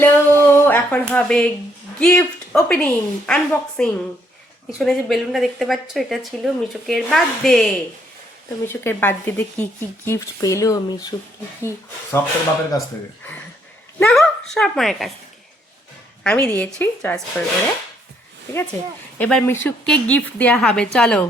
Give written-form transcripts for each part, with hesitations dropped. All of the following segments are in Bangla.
হ্যালো, এখন হবে গিফট ওপেনিং আনবক্সিং। পিছনে যে বেলুনটা দেখতে পাচ্ছ এটা ছিল মিশুকের বার্থডে। তো মিশুকের বার্থডেতে কি কি গিফট পেলো মিশু? কি কি? সব তোর বাপের কাছ থেকে না গো, সব মায়ের কাছ থেকে আমি দিয়েছি চয়েস করে করে। ঠিক আছে, এবার মিশুককে গিফট দেওয়া হবে। চলো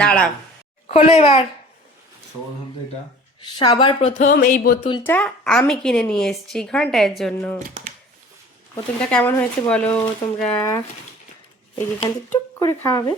দাঁড়াও, খোলো এবার। এটা সবার প্রথম এই বোতলটা আমি কিনে নিয়ে এসেছি ঘন্টার জন্য। বোতলটা কেমন হয়েছে বলো তোমরা? এই যেখান থেকে টুক করে খাওয়াবে,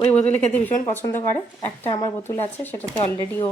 ওই বোতলে খেতে ভীষণ পছন্দ করে। একটা আমার বোতল আছে, সেটাতে অলরেডি ও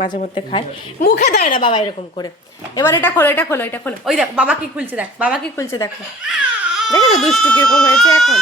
মাঝে মধ্যে খায়, মুখে দেয় না বাবা এরকম করে। এবার এটা খোলো, এটা খোলো, এটা খোলো। ওই দেখ বাবা কি খুলছে, দেখ বাবা কি খুলছে, দেখো দেখো তো দুষ্টু কিরকম হয়েছে এখন।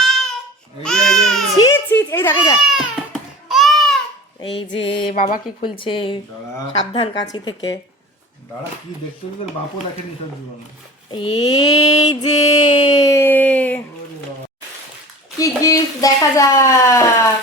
ছি ছি, এই দেখে যা, এই যে বাবা কি খুলছে, সাবধান কাঁচি থেকে। দাঁড়া, কি দেখতে তোর বাপও দেখেনি তোর জীবনে। এই যে কি গিফট দেখা যাক।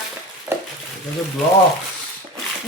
এটা তো ব্লকস।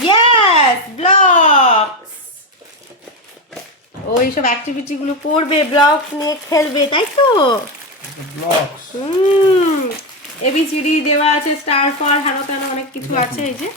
Yes, blocks. ওই সব অ্যাক্টিভিটি গুলো করবে, ব্লকস নিয়ে খেলবে, তাই তো? ব্লকস এবিসিডি দেওয়া আছে, স্টার ফল, হ্যানো ত্যানো অনেক কিছু আছে। এই যে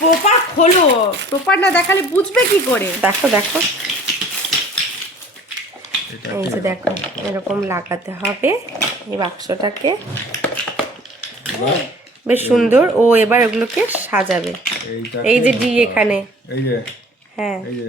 প্রপার খোলো, প্রপার না দেখালে বুঝবে কি করে? দেখো দেখো, এই যে দেখো এরকম লাগাতে হবে এই বাক্সটাকে, বেশ সুন্দর। ও এবার ওগুলোকে সাজাবে। এই যে ডি এখানে, এই যে, হ্যাঁ এই যে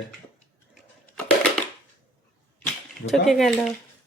চোখে গেল,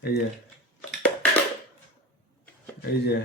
এই যে, এই যে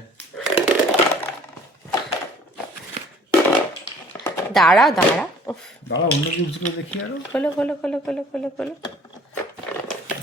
দাঁড়া দাঁড়া, দাঁড়া অন্য জিনিস গুলো দেখি আরো। খোলো খোলো খোলো খোলো খোলো খোলো।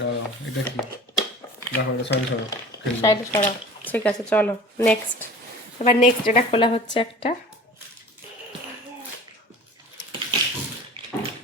দাঁড়াও, এটা কি? দেখো এটা সাইডে সরো, সাইডে সরাও। ঠিক আছে চলো নেক্সট। এবার নেক্সট এটা খোলা হচ্ছে একটা,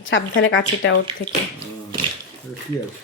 সাবধানে কাঁচিটা ওর থেকে। কি আছে?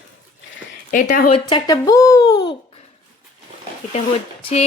এটা হচ্ছে একটা বুক, এটা হচ্ছে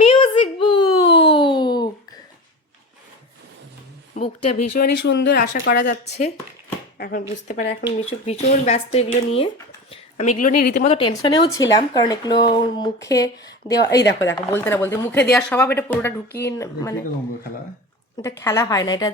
মিউজিক বুক। বুকটা ভীষণই সুন্দর, আশা করা যাচ্ছে। এখন বুঝতে পারে, এখন ভীষণ ব্যস্ত এগুলো নিয়ে। আমি এগুলো নিয়ে রীতিমতো টেনশনেও ছিলাম, কারণ এগুলো মুখে দেওয়া, এই দেখো দেখো, বলতে না বলতে মুখে দেওয়ার স্বভাব। এটা পুরোটা ঢুকিয়ে মানে খেলা এটা খেলা হয় না, এটা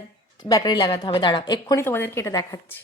ব্যাটারি লাগাতে হবে। দাঁড়াও এক্ষুনি তোমাদেরকে এটা দেখাচ্ছি।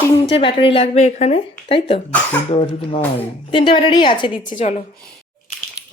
তিনটে ব্যাটারি লাগবে এখানে, তাই তো? তিনটে ব্যাটারি তো নাই, তিনটে ব্যাটারি আছে, দিচ্ছি চলো।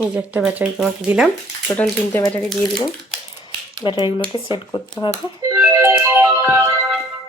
এই যে একটা ব্যাটারি তোমাকে দিলাম, টোটাল তিনটে ব্যাটারি দিয়ে দিলাম। ব্যাটারিগুলোকে সেট করতে হবে।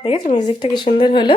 দেখেছো মিউজিকটা কি সুন্দর হলো?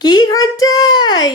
কি ঘন্টাই,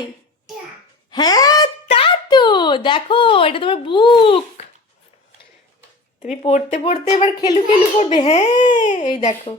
হ্যাঁ তা তো দেখো, এটা তোমার বুক, তুমি পড়তে পড়তে এবার খেলু খেলু করবে। হ্যাঁ এই দেখো,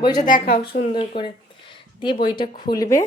বইটা দেখাও সুন্দর করে, দিয়ে বইটা খুলবে।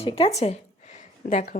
ঠিক আছে, দেখো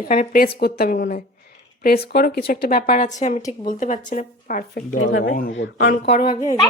এখানে প্রেস করতে হবে মনে হয়, প্রেস করো, কিছু একটা ব্যাপার আছে, আমি ঠিক বলতে পারছি না পারফেক্টলি ভাবে। অন করো আগে, এই যে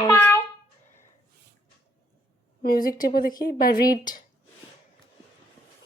মিউজিক টেপো দেখি, বা রিড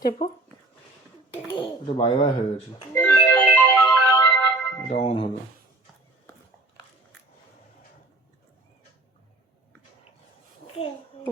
টেপো। এটা বাই বাই হয়ে গেছে, এটা অন হলো।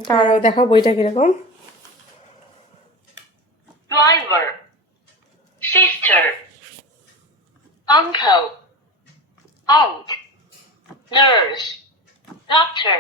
দাঁড়াও দেখো বইটা কিরকম। Driver, sister, uncle, aunt, nurse, doctor,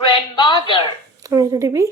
grandmother, আমি এটা টিপি,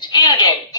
student,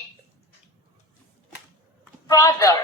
brother,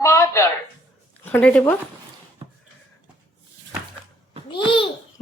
mother, ওখানটায় টেপো,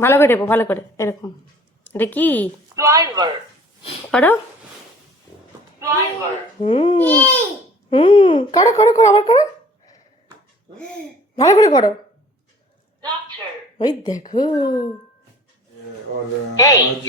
ভালো করে টেপো, ভালো করে, এরকম। এটা কি driver, করো? driver, করো করো করো, আবার করো, ভালো করে করো। doctor, ওই দেখো, और आज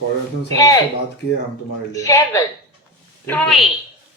पौरातन साल के बाद किए हम तुम्हारे लिए 7, 3,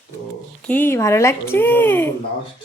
तो কি ভালো লাগছে। लास्ट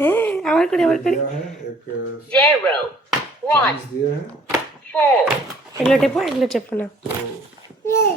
হ্যাঁ আবার করে, আবার করে। दिया है एक 0, 1, दिया है 4, এগুলো টেপো, এগুলো টেপো না,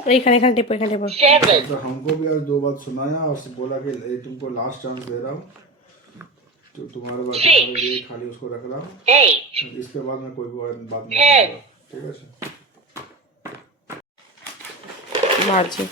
तो এইখানে এখানে টেপো, এখানে টেপো। 7, तो हमको भी आज 2 बात सुनाया और बोला कि ये तुमको लास्ट चांस दे रहा हूँ, तो तुम्हारे बात तुम्हारे लिए खाली उसको रख रहा हूँ, 8, इसके बाद मैं कोई बात नहीं करूंगा, ठीक है सर? বাজে,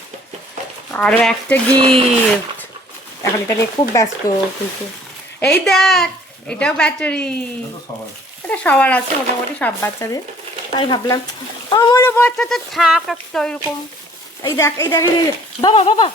আরো একটা গিফট। এখন এটা নিয়ে খুব ব্যস্ত কিন্তু। এই দেখ, এটাও ব্যাটারি। তো সবার এটা সবার আছে মোটামুটি, সব বাচ্চাদের। তাই ভাবলাম আমার বাচ্চাটা থাক একটা এরকম। এই দেখ, এই দেখ, এই দেখ। বাবা বাবা,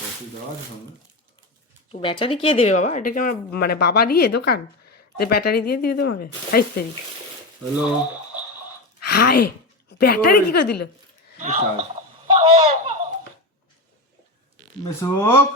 ব্যাটারি দেওয়া আছে সামনে। ব্যাটারি কে দেবে বাবা? এটা কি আমার মানে বাবা দিয়ে দোকান যে ব্যাটারি দিয়ে দিবে তোমাকে? হাইস্তেরি। হ্যালো, হাই, ব্যাটারি কি করে দিল? চার্জ। মিশুক,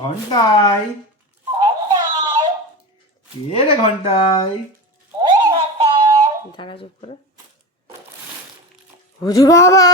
ঘন্টাই কে রে ঘন্টাই? দাঁড়া চুপ করে। হুজু বাবা,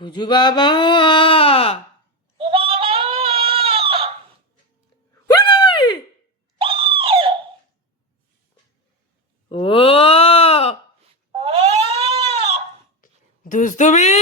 হুজু বাবা, ও দুষ্টুমি।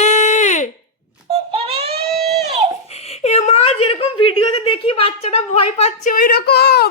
এ মা, যেরকম ভিডিওতে দেখি বাচ্চাটা ভয় পাচ্ছে ওই রকম।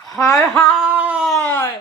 হায় হায়,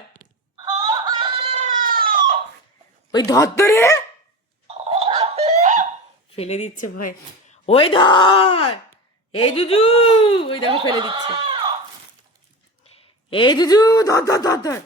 ওই ধর ধরে ফেলে দিচ্ছে ভয়। ওই ধর, এই জুজু, ওই দেখো ফেলে দিচ্ছে। এই জুজু, ধর ধর ধর ধর।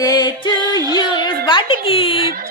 Day to you is birthday gift.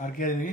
আর কে রে?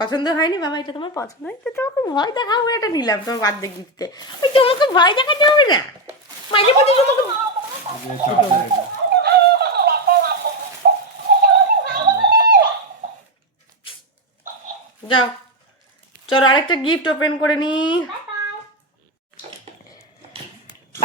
পছন্দ হয়নি বাবা? এটা তোমার পছন্দ হয় তো তোমাকে ভয় দেখাবো, এটা নিলাম তোমার বার্থডে গিফটে। ওই তোমাকে ভয় দেখাতে হবে না, মাঝে মাঝে তোমাকে। যে চার্জ আছে। যাও, চলো আরেকটা গিফট ওপেন করে নি।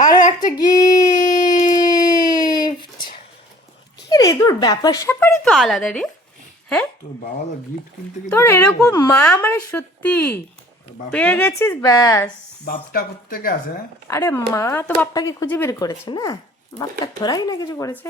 আরো একটা গিফট। কি রে, তোর ব্যাপার স্যাপারই তো আলাদা রে। হ্যাঁ, তোর বাবা তো গিফট কিনতে কিনতে তোর এরকম মা মানে সত্যি পেয়ে গেছিস, ব্যাস। বাপটা কোত্থেকে আসে? হ্যাঁ? আরে মা তো বাপটাকে খুঁজে বের করেছে না, বাপটা থোড়াই না কিছু করেছে।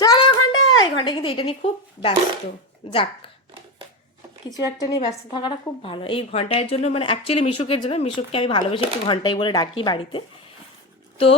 চলো ঘন্টায়, ঘন্টায় কিন্তু এটা নিয়ে খুব ব্যস্ত। যাক, কিছু একটা নিয়ে ব্যস্ত থাকাটা খুব ভালো। এই ঘন্টার জন্য মানে অ্যাকচুয়ালি মিশুকের জন্য, মিশুককে আমি ভালোবেসে একটু ঘন্টাই বলে ডাকি বাড়িতে। তো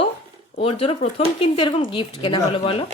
ওর জন্য প্রথম কিন্তু এরকম গিফট কেনা হলো। বলো,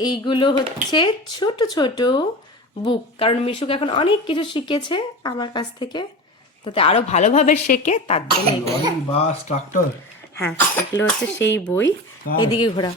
এইগুলো হচ্ছে ছোট ছোট বুক, কারণ মিশুক এখন অনেক কিছু শিখেছে আমার কাছ থেকে, যাতে আরো ভালোভাবে শেখে তার জন্য এগুলো। Lorry bus tractor. হ্যাঁ, এগুলো হচ্ছে সেই বই। তাই? এদিকে ঘোরা,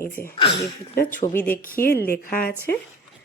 এই যে এগুলো ছবি দেখিয়ে লেখা আছে।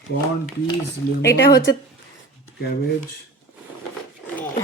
কর্ন, পিস, লেমন, এটা হচ্ছে, ক্যাবেজ।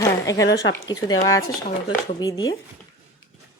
হ্যাঁ এখানেও সব কিছু দেওয়া আছে, সমস্ত ছবি দিয়ে।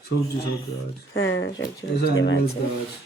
সবজি সব দেওয়া আছে। হ্যাঁ সবজি এসব দেওয়া অ্যানিমেলস আছে, দেওয়া আছে।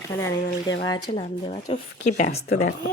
এখানে অ্যানিমাল দেওয়া আছে, নাম দেওয়া আছে। উফ, কি ব্যস্ত দেখো,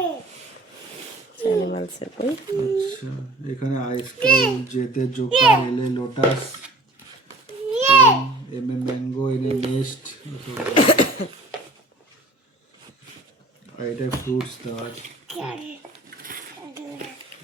অ্যানিমালসের বই। আচ্ছা, এখানে আইসক্রিম, যেতে জোকার, এলে লোটাস, এম এ ম্যাঙ্গো, এনে নেস্ট। আর এটা ফ্রুটস দেওয়া আছে।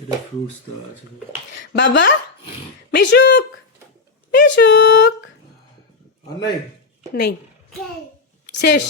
এটা ফ্রুটস দেওয়া আছে। বাবা, মিশুক, মিশুক আর নেই? নেই, শেষ।